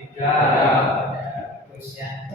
Tidak. Bagus ya.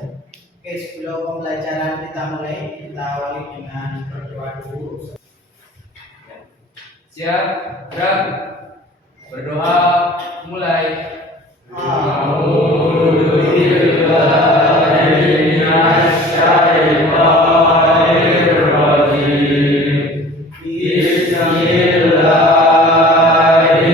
Oke, sebelum pembelajaran kita mulai, kita awali dengan berdoa dulu. Siap, gerak. Berdoa, mulai.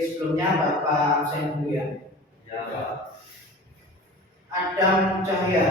Sebelumnya Bapak absen dulu ya. Adam Cahya.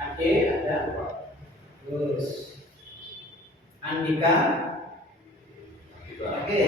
Ade ada. Terus Andika. Oke.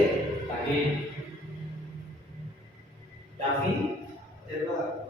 Davi.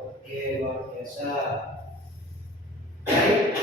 Oke, luar biasa. Baik.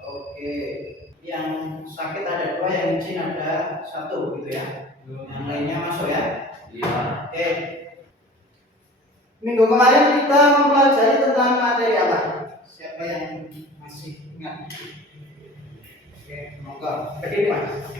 Oke. Yang sakit ada 2, yang izin ada 1 gitu ya. Yang lainnya masuk ya. Oke. Minggu kemarin kita mempelajari tentang materi apa? Siapa yang masih ingat? Oke, monggo. Berdiri Mas.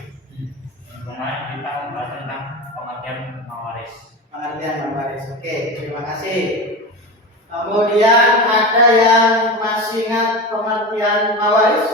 Kemarin kita membahas tentang pengertian mawaris. Pengertian mawaris. Oke, terima kasih. Kemudian ada yang masih ingat pengertian mawaris?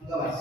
Monggo Mas.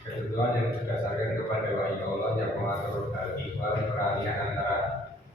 Ketentuan yang berdasarkan kepada wahyu Allah yang mengatur hal ihwal peralihan harta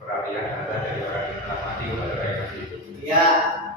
dari orang yang telah mati kepada orang yang masih hidup. Ya,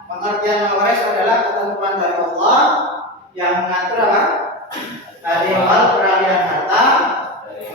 pengertian mawaris adalah ketentuan dari Allah yang mengatur apa? Dari awal peralihan harta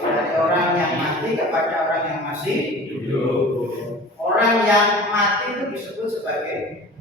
dari orang yang mati kepada orang yang masih hidup. Orang yang mati itu disebut sebagai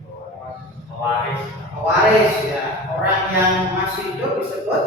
pewaris ya. Orang yang masih hidup disebut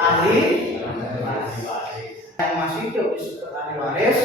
ahli waris. Yang masih hidup disebut ahli waris.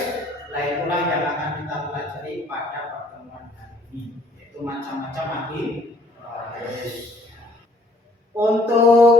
Nah, itulah yang akan kita pelajari pada pertemuan kali ini, yaitu macam-macam ahli waris. Untuk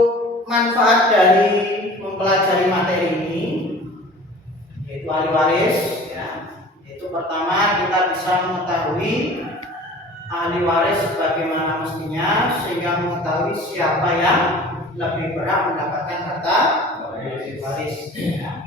manfaat dari mempelajari materi ini, yaitu ahli waris ya. Itu pertama, kita bisa mengetahui ahli waris sebagaimana mestinya, sehingga mengetahui siapa yang lebih berhak mendapatkan harta waris ya.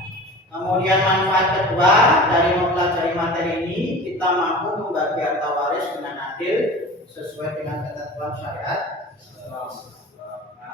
Kemudian manfaat kedua dari mempelajari materi ini, kita mampu membagi harta waris dengan adil sesuai dengan ketentuan syariat. Nah,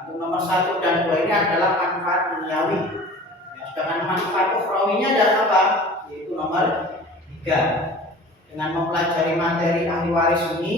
untuk nomor 1 dan 2 ini adalah manfaat duniawi ya, sedangkan manfaat ukhrawinya adalah apa? Yaitu nomor 3. Dengan mempelajari materi ahli waris ini,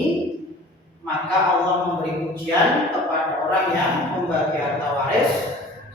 maka Allah memberi pujian kepada orang yang membagi harta waris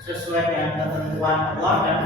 sesuai dengan ketentuan Allah dan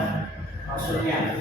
Rasulnya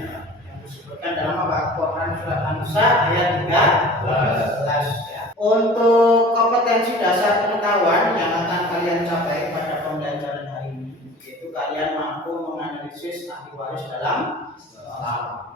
yang disebutkan dalam Al-Quran surat An-Nisa ayat 13 ya. Untuk kompetensi dasar pengetahuan yang akan kalian capai pada pembelajaran hari ini, yaitu kalian mampu menganalisis ahli waris dalam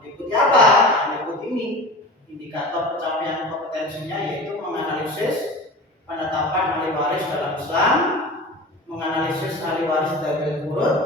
berikutnya apa? Nah, berikut ini indikator pencapaian kompetensinya, yaitu menganalisis penetapan ahli waris dalam Islam, menganalisis ahli waris dhabil furud,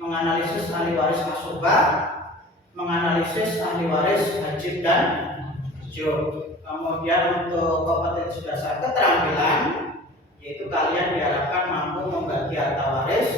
menganalisis ahli waris asubah, menganalisis ahli waris hajib dan hujub. Kemudian untuk kompetensi dasar keterampilan, yaitu kalian diharapkan mampu membagi harta waris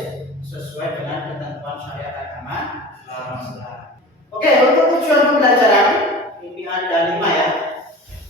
sesuai dengan ketentuan syariat agama Islam. Oke, untuk tujuan pembelajaran ini ada 5 ya.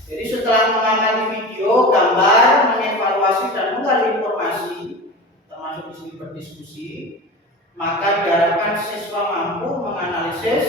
Jadi setelah mengamati video, gambar, mengevaluasi dan menggali informasi, termasuk di sini berdiskusi, maka diharapkan siswa mampu menganalisis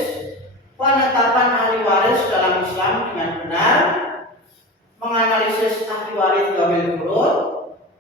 penetapan ahli waris dalam Islam dengan benar, menganalisis ahli waris dhabil furud,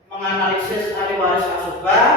menganalisis ahli waris asubah,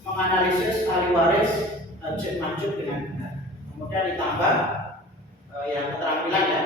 menganalisis ahli waris hajib majub dengan benar. Kemudian ditambah yang keterampilan ya,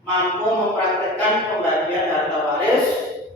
mampu mempraktekkan pembagian harta waris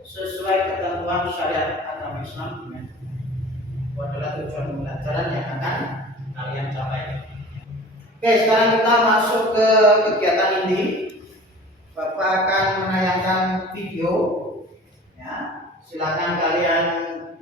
sesuai ketentuan syariat Islam dengan itu adalah tujuan pembelajaran yang akan kalian capai. Oke, sekarang kita masuk ke kegiatan inti. Bapak akan menayangkan video, ya. Silakan kalian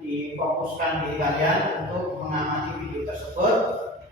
difokuskan diri kalian untuk mengamati video tersebut.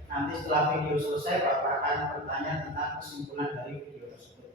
Nanti setelah video selesai, Bapak akan bertanya tentang kesimpulan dari video tersebut.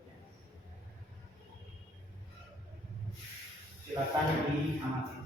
Silakan diamati.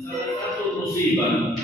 Salah satu musibah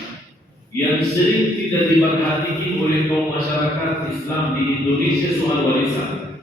yang sering tidak diperhatikan oleh kaum masyarakat Islam di Indonesia soal warisan.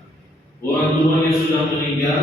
Orang tuanya sudah meninggal,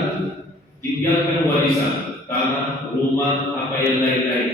tinggalkan warisan, tanah, rumah, apa yang lain-lain.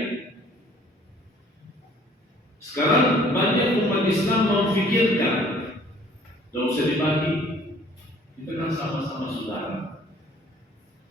Sekarang banyak umat Islam memfikirkan, tidak usah dibagi, kita kan sama-sama saudara.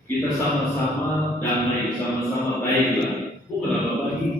Kita sama-sama damai, sama-sama baiklah. Bukan apa bagi,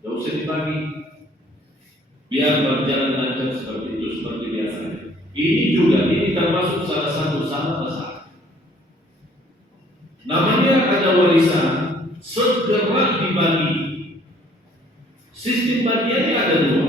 tidak usah dibagi. Biar berjalan lancar seperti itu, seperti biasanya. Ini termasuk salah satu salah besar. Namanya ada warisan, segera dibagi. Sistem bagiannya ada dua.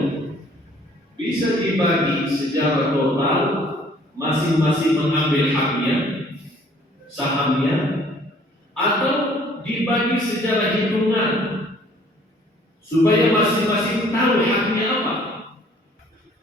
Bisa dibagi secara total, masing-masing mengambil haknya, sahamnya, atau dibagi secara hitungan supaya masing-masing tahu haknya apa.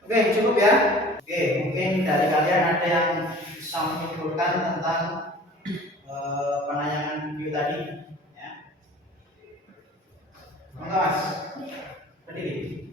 Oke, cukup ya. Oke, mungkin dari kalian ada yang bisa menyimpulkan tentang penayangan video tadi, ya. Mas, berdiri.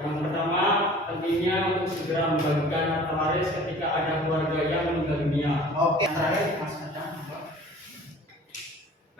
Yang pertama, pentingnya untuk segera membagikan harta waris ketika ada keluarga yang meninggal dunia. Oke, yang terakhir Mas Adam.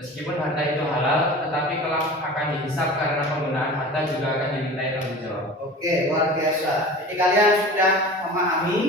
Meskipun harta itu halal, tetapi kelak akan dihisab karena penggunaan harta juga akan dimintai tanggung jawab. Oke, luar biasa. Jadi kalian sudah memahami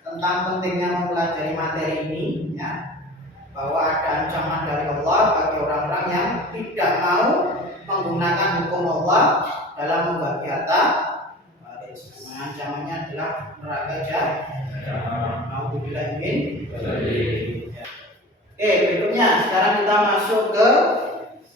tentang pentingnya mempelajari materi ini, ya, bahwa ada ancaman dari Allah bagi orang-orang yang tidak mau menggunakan hukum Allah dalam membagi harta waris. Ancamannya adalah neraka jahanam. Nauzubillah min dzalik. Oke, berikutnya sekarang kita masuk ke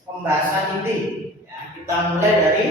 pembahasan inti. Ya, kita mulai dari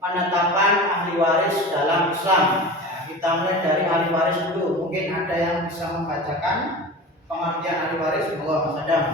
penetapan ahli waris dalam Islam. Ya, kita mulai dari ahli waris dulu. Mungkin ada yang bisa membacakan pengertian ahli waris. Monggo Mas Adam.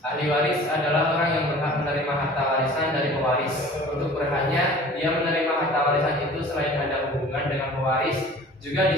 Ahli waris adalah orang yang berhak menerima harta warisan dari pewaris. Untuk berhaknya, dia menerima harta warisan itu selain ada hubungan dengan pewaris, juga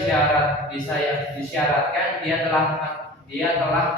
disyaratkan dia telah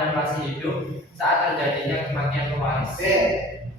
dan masih hidup saat terjadinya kematian pewaris. Oke,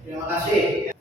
terima kasih.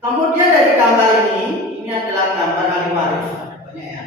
Kemudian dari gambar ini adalah gambar ahli waris. Ada banyak ya,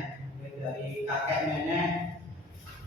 dari kakek, nenek,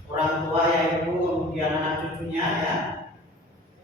orang tua, ya ibu, kemudian anak cucunya, ya.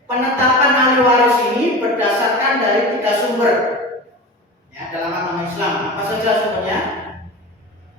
Penetapan ahli waris ini berdasarkan dari 3 sumber, ya, dalam agama Islam. Apa saja sumbernya?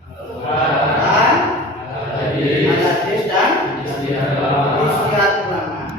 Al-Quran, hadis, dan istihad ulama.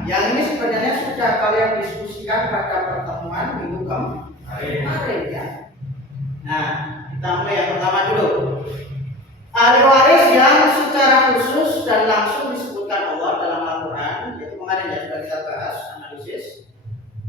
Yang ini sebenarnya sudah kalian diskusikan pada pertemuan minggu kemarin, ya. Nah, kita mulai yang pertama dulu. Ahli waris yang secara khusus dan langsung disebutkan Allah dalam Al-Quran, yaitu kemarin ya sudah kita bahas analisis,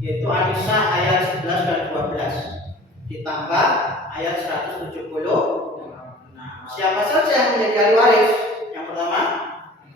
yaitu An-Nisa ayat 11 dan 12 ditambah ayat 170. Nah, siapa saja yang menjadi ahli waris? Yang pertama,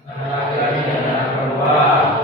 perempuan.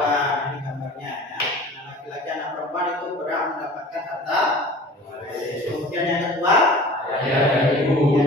Ini gambarnya, ya. Nah, laki-laki anak perempuan itu berhak mendapatkan harta waris. Kemudian yang kedua, ayah dan ibu.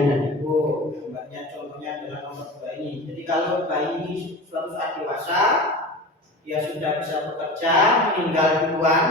Gambarnya contohnya adalah nomor 2 ini. Jadi kalau bayi ini suatu saat dewasa, dia sudah bisa bekerja, meninggal duluan,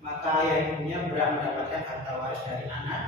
maka ayah ibunya berhak mendapatkan harta waris dari anak.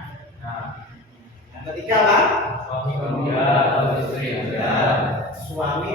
Yang ketiga apa? Suami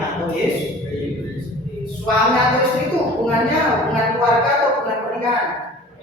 atau istri. Suami atau istri itu hubungan keluarga atau hubungan pernikahan?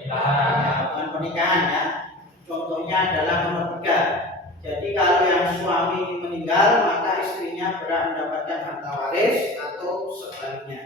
Hubungan pernikahan, ya. Contohnya adalah nomor 3. Jadi kalau yang suami ini meninggal, maka istrinya berhak mendapatkan harta waris atau sebaliknya.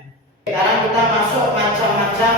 Sekarang kita masuk macam-macam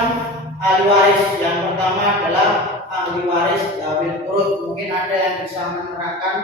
ahli waris. Yang pertama adalah ahli waris dzawil furud. Mungkin ada yang bisa menerangkan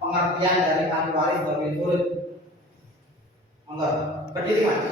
pengertian dari ahli waris wabil furud. Enggak, berdiri Mas.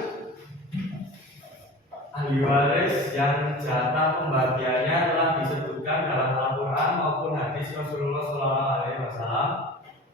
Ahli waris yang jatah pembagiannya telah disebutkan dalam Al-Quran maupun hadis Rasulullah SAW.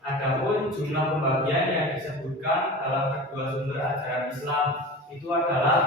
Adapun jumlah pembagian yang disebutkan dalam kedua sumber ajaran Islam itu adalah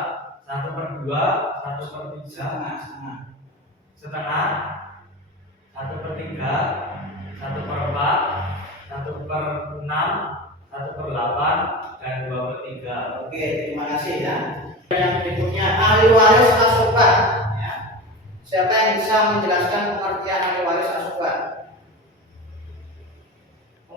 1/2, 1/3, setengah, 1/3, 1/4, 1/6, 1/8, dan 2/3. Oke, terima kasih ya. Yang berikutnya ahli waris asobah. Ya. Siapa yang bisa menjelaskan pengertian ahli waris asobah?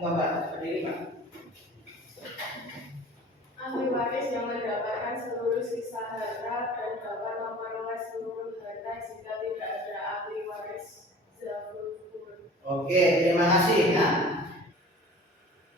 Mbak, berdiri Mbak. Ahli waris yang mendapatkan seluruh sisa harta dan dapat memperoleh seluruh harta jika tidak ada ahli waris zawul furud. Oke, terima kasih ya.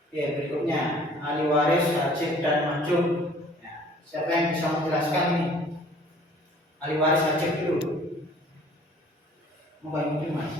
Oke, berikutnya ahli waris hajib dan mahjub. Ya, siapa yang bisa menjelaskan ini? Ahli waris hajib dulu. Mau ini Mas.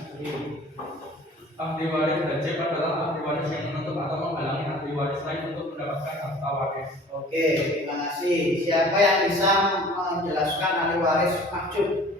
Ahli waris hajib adalah ahli waris yang menutup atau menghalangi ahli waris lain untuk mendapatkan harta waris. Oke, terima kasih. Siapa yang bisa menjelaskan ahli waris mahjub?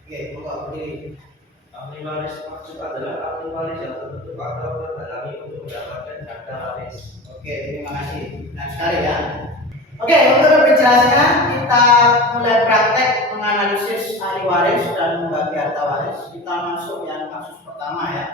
Oke, buka berdiri. Ahli waris maksud adalah ahli waris yang tertutup atau terhalangi untuk mendapatkan harta waris. Oke, terima kasih. Nah, sekali ya. Oke, untuk lebih jelasnya kita mulai praktek menganalisis ahli waris dan membagi harta waris. Kita masuk yang kasus pertama ya.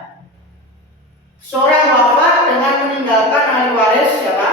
Seorang wafat dengan meninggalkan ahli waris siapa?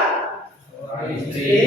Seorang istri,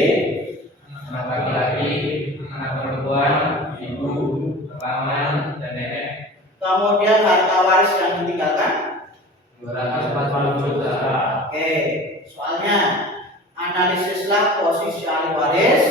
anak laki-laki, anak perempuan, ibu, paman, dan nenek. Kemudian harta waris yang ditinggalkan 240 juta. Oke, soalnya analisislah posisi ahli waris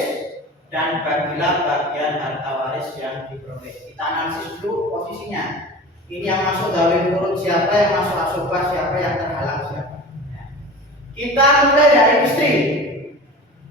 dan bagilah bagian harta waris yang diperoleh. Kita analisis dulu posisinya. Ini yang masuk zawil furud siapa, yang masuk asobah siapa, yang terhalang siapa. Kita mulai dari istri.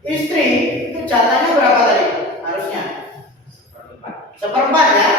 Istri itu jatahnya berapa tadi? Harusnya 1/4 ya.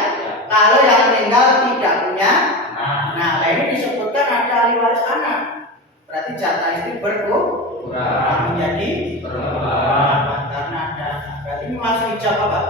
Kalau yang meninggal tidak punya, nah ini disebutkan ada ahli waris anak. Berarti jatah istri berkurang menjadi berapa? Karena ada anak. Berarti ini masuk ijab apa?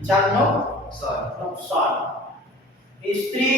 Ijab nukson. Istri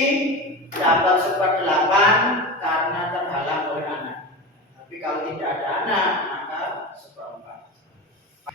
dapat 1/8 karena terhalang oleh anak. Tapi kalau tidak ada anak maka 1/4.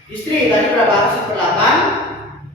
Istri tadi berapa? 1/8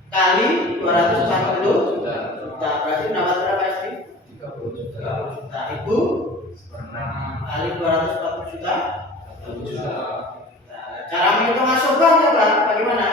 kali 240 juta. Berarti dapat berapa istri? 30 juta. 30 juta. Ibu 1/6 kali 240 juta. 1 juta. Cara menghitung asobah coba bagaimana?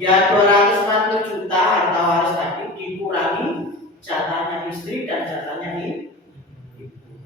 Ya 240 juta harta waris tadi dikurangi jatahnya istri dan jatahnya ibu.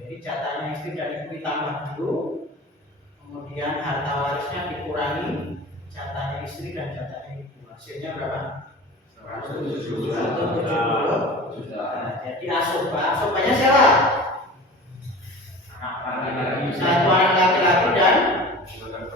Jadi jatahnya istri dan ibu ditambah dulu, kemudian harta warisnya dikurangi jatahnya istri dan jatahnya ibu. Hasilnya berapa? 170 170 juta. Nah, jadi asobahnya siapa? Anak laki-laki, Satu anak laki-laki dan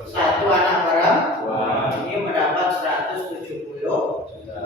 satu anak perempuan. Ini mendapat 170 juta.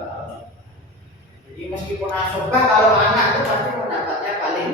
Jadi meskipun asobah kalau anak itu pasti mendapatnya paling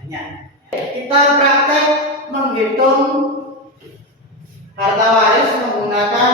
banyak. Kita praktek menghitung harta waris menggunakan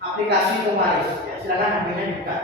aplikasi Pemaris. Ya, silakan HP-nya dibuka.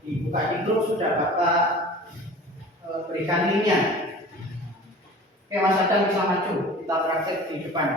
Dibuka di grup sudah Bapak berikan linknya. Oke, Mas Adam bisa maju. Kita praktek di depan.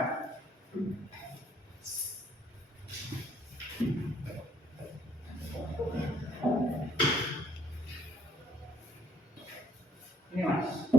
Ini Mas.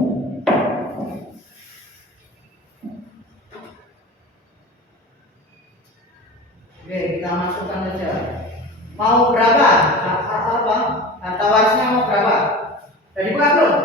Oke, kita masukkan saja. Mau berapa? Apa? Harta warisnya mau berapa? Dari buka belum?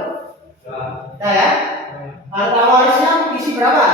Sudah ya? Harta warisnya isi berapa?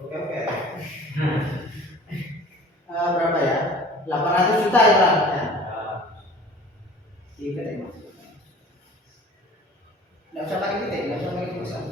Oke. Berapa ya? 800 juta ya Bang? Ya. Tiket ya Mas. Nggak usah pakai titik, nggak usah pakai tulisan.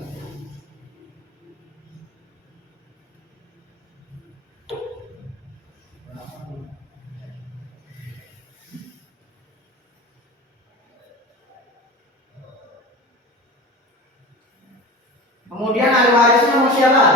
Kemudian ahli warisnya mau siapa?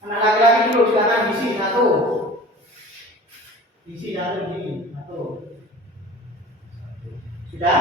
Anak laki-laki dulu, silakan isi satu. Isi satu gini, satu. Sudah?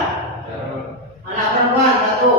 Anak perempuan satu.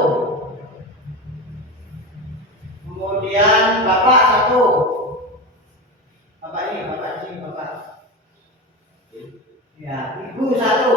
Kemudian bapak satu. Bapak ini, bapak. Ya, ibu satu.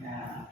Ya.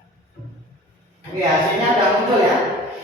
Oke, hasilnya sudah muncul ya.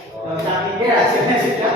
Kalau usah pikir hasilnya sudah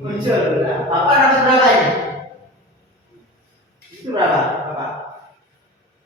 muncul. Nah, bapak dapat berapa ini? Itu berapa, bapak?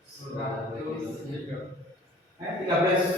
13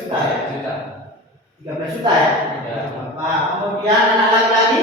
juta ya? 13 juta ya? Ya. Bapak. Kemudian anak laki-laki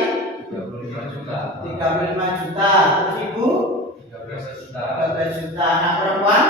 35 juta. 35 juta. Terus ibu 13 juta. 13 juta. Anak perempuan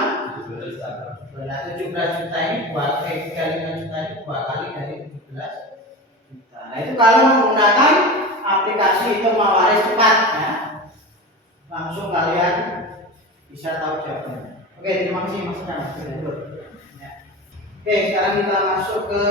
17 juta. 17 juta ini buat 35 juta ini 2 kali dari 17 juta. Nah itu kalau menggunakan aplikasi hitung mawaris cepat ya, langsung kalian bisa tahu jawabannya. Oke, terima kasih Mas Chan. Ya. Oke, sekarang kita masuk ke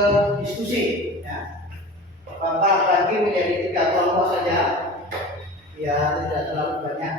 diskusi ya. Bapak bagi menjadi 3 kelompok saja, ya tidak terlalu banyak.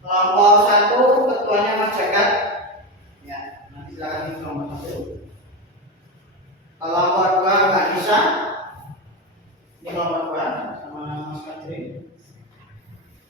Kelompok 1 ketuanya Mas Jagat, ya nanti silakan di kelompok 1. Kelompok 2 Mbak Nisa, ini kelompok 2 sama Mas Kadri.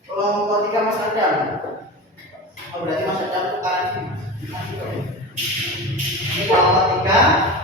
Kelompok 3 Mas Adam. Oh berarti Mas Adam tukaran sini. Ini kelompok 3.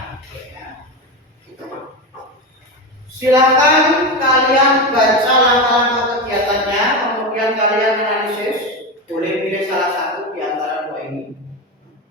Silakan kalian baca langkah-langkah kegiatannya, kemudian kalian analisis. Boleh pilih salah satu di antara dua ini.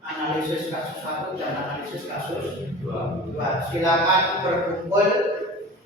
Analisis kasus 1 dan analisis kasus 2. Silakan berkumpul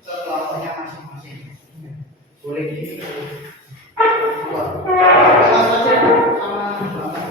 ke kelompoknya masing-masing. Boleh di sini. Mas Fajar sama Bapak.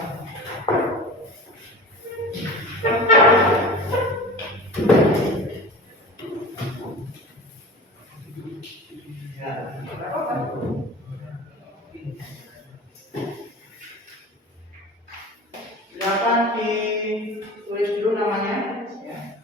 Silakan ditulis dulu namanya, ya.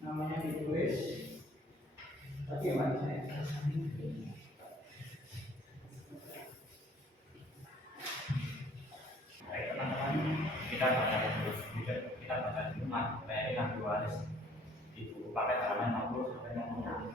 Namanya ditulis. Tapi mana saya? Baik teman-teman, kita baca di rumah PRI ahli waris itu pakai halaman 60 sampai 66.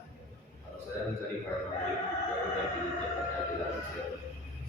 Kalau saya mencari barang lain baru dari jawabannya dilansir.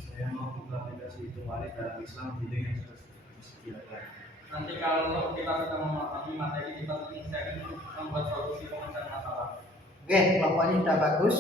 Saya mau buka aplikasi hitung waris dalam Islam bilik yang sudah disediakan. Nanti kalau kita sudah memahami materi kita sering membuat solusi pemecahan masalah. Oke, kelompoknya sudah bagus.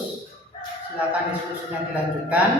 Silakan diskusinya dilanjutkan.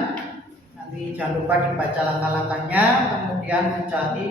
Nanti jangan lupa dibaca langkah-langkahnya, kemudian mencari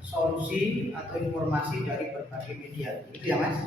solusi atau informasi dari berbagai media. Itu ya Mas.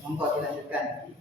Monggo dilanjutkan.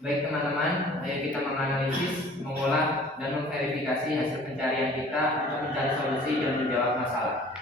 Baik teman-teman, ayo kita menganalisis, mengolah, dan memverifikasi hasil pencarian kita untuk mencari solusi dan menjawab masalah.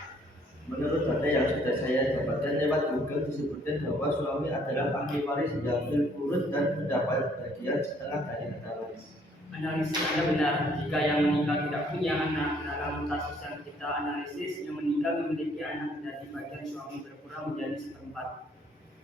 Menurut data yang sudah saya dapatkan lewat Google disebutkan bahwa suami adalah ahli waris yang urut dan mendapat bagian setengah dari harta waris. Analisis Anda benar. Jika yang meninggal tidak punya anak, dalam kasus yang kita analisis, yang meninggal memiliki anak dari bagian suami berkurang menjadi seperempat.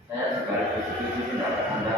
Saya juga lebih setuju pendapat Anda.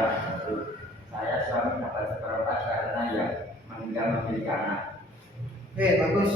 Saya suami dapat seperempat karena yang meninggal memiliki anak. Oke, bagus.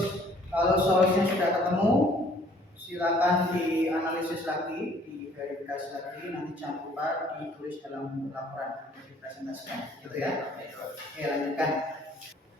Kalau solusinya sudah ketemu, silakan dianalisis lagi, diverifikasi lagi. Nanti jangan lupa ditulis dalam laporan yang dipresentasikan, gitu ya. Oke, lanjutkan.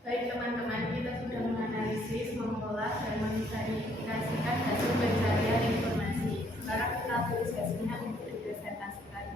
Baik teman-teman, kita sudah menganalisis, mengolah, dan memverifikasikan hasil pencarian informasi. Sekarang kita tulis hasilnya untuk dipresentasikan.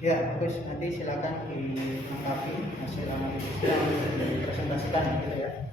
Ya, bagus. Nanti silakan dilengkapi hasil analisisnya yang dipresentasikan, gitu ya.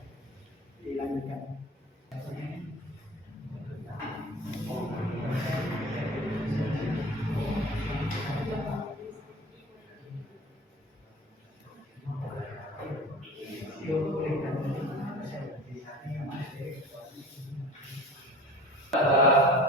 Dilanjutkan.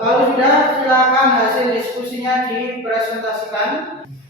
Kalau sudah, silakan hasil diskusinya dipresentasikan.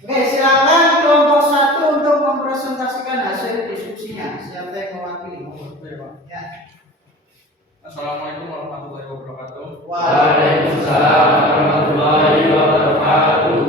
Oke, silakan kelompok 1 untuk mempresentasikan Assalamualaikum warahmatullahi wabarakatuh. Waalaikumsalam warahmatullahi wabarakatuh.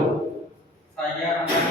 Saya akan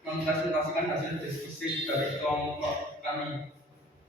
mempresentasikan hasil diskusi dari kelompok kami.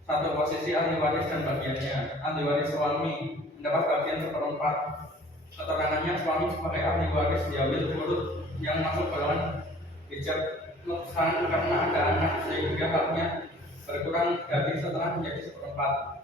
Satu, posisi ahli waris dan bagiannya. Ahli waris suami mendapat bagian 1/4. Keterangannya, suami sebagai ahli waris diambil turut yang masuk golongan hijab nuksan karena ada anak sehingga haknya berkurang dari setengah menjadi 1/4.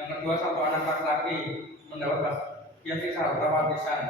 Yang kedua, satu anak laki-laki mendapat bagian sisa harta warisan.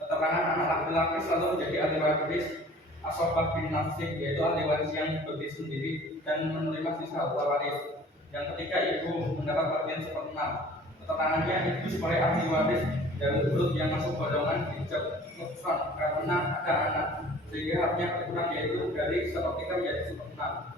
Keterangan anak laki-laki selalu menjadi ahli waris asobah bin nasib, yaitu ahli waris yang berdiri sendiri dan menerima sisa harta waris. Yang ketiga, ibu mendapat bagian 1/6. Keterangannya, ibu sebagai ahli waris dari urut yang masuk golongan hijab nuksan karena ada anak sehingga haknya berkurang, yaitu dari 1/3 menjadi 1/6.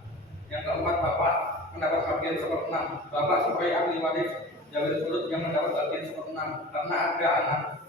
Yang keempat, bapak mendapat bagian 1/6. Bapak sebagai ahli waris dari urut yang mendapat bagian 1/6 karena ada anak.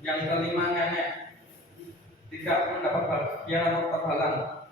Yang kelima, nenek tidak mendapat bagian atau terhalang.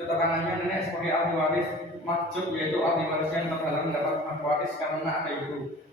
Keterangannya, nenek sebagai ahli waris mahjub, yaitu ahli waris yang terhalang mendapat hak waris karena ada ibu.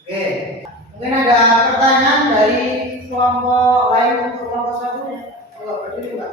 Oke, mungkin ada pertanyaan dari kelompok lain untuk kelompok satunya. Kalau berdiri Mbak.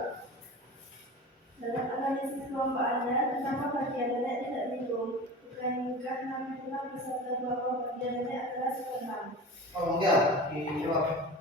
Dalam analisis kelompok Anda, kenapa bagian nenek tidak bingung? Bukankah nama beserta bahwa bagian nenek adalah 1/6? Oh enggak, dijawab.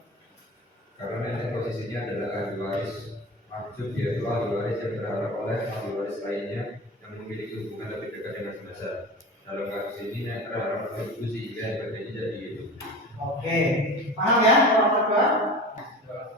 Karena nenek posisinya adalah ahli waris mahjub, yaitu ahli waris yang berharap oleh ahli waris lainnya yang memiliki hubungan lebih dekat dengan jenazah. Dalam kasus ini nenek terharap oleh ibu sehingga yang bagiannya jadi itu. Oke, paham ya kelompok dua?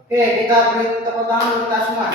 Oke, kita beri tepuk tangan untuk kita semua.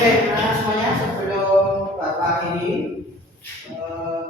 Oke, anak semuanya, sebelum Bapak ini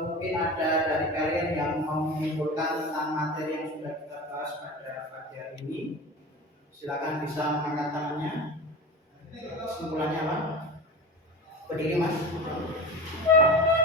mungkin ada dari kalian yang mau menyimpulkan tentang materi yang sudah kita bahas pada pagi hari ini. Silakan bisa mengangkat tangannya. Kesimpulannya apa? Berdiri Mas.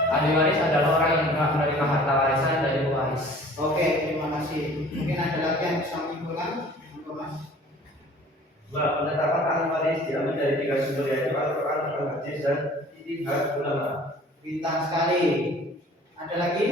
Ahli waris adalah orang yang berhak menerima harta warisan dari pewaris. Oke, terima kasih. Mungkin ada lagi yang bisa menyimpulkan, untuk Mas. Penetapan ahli waris diambil dari 3 sumber, yaitu Al-Quran, Al-Hadis, dan ijtihad ulama. Bintang sekali. Ada lagi?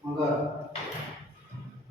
Monggo.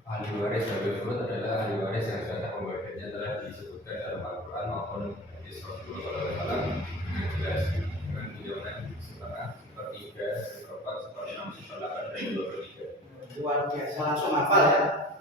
Ahli waris dari urut adalah ahli waris yang jatah pembagiannya telah disebutkan dalam Al-Quran maupun hadis Rasulullah SAW dengan jelas, dengan tunjangan 1/2, 1/3, 1/4, 1/6, 1/8, dan 2/3. Luar biasa, langsung hafal ya.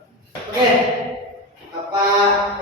Oke, apa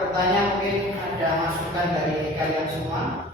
bertanya, mungkin ada masukan dari kalian semua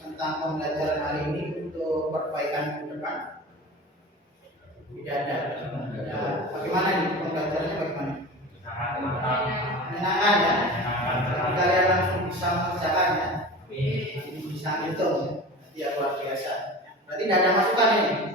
tentang pembelajaran hari ini untuk perbaikan ke depan? Tidak ada. Ya, bagaimana nih pembelajarannya, bagaimana? Menyenangkan ya. Jadi kalian langsung bisa mengerjakan ya. Bisa ngitung. Ya luar biasa. Berarti tidak ada masukan ini.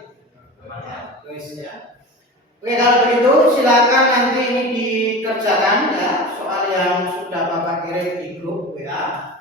Tulis ya. Oke, kalau begitu silakan nanti ini dikerjakan ya, soal yang sudah Bapak kirim di grup WA.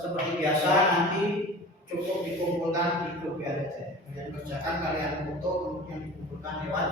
Seperti biasa nanti cukup dikumpulkan di grup WA saja. Kalian kerjakan, kalian foto, kemudian dikumpulkan lewat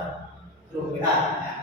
grup WA ya.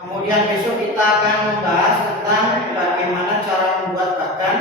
Kemudian besok kita akan membahas tentang bagaimana cara membuat bahkan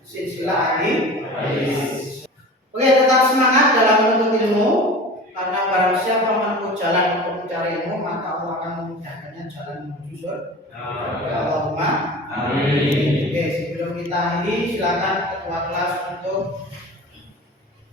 silsilah ahli waris. Oke, tetap semangat dalam menuntut ilmu. Karena barang siapa menempuh jalan untuk mencari ilmu, maka Allah akan memudahkannya jalan menuju surga. Allahumma amin. Oke, sebelum kita akhiri, silakan ketua kelas untuk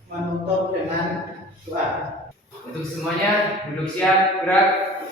menutup dengan doa. Untuk semuanya duduk siap, gerak,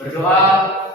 berdoa,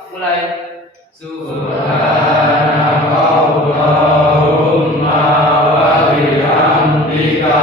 mulai. Subhanallahumma wa bihamdika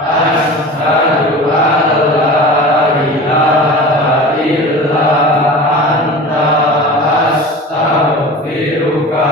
asyhadu an la ilaha illa anta astaghfiruka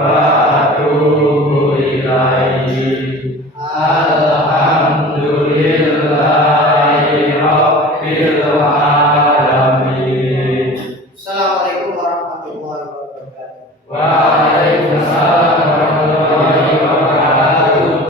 wa atubu ilaik.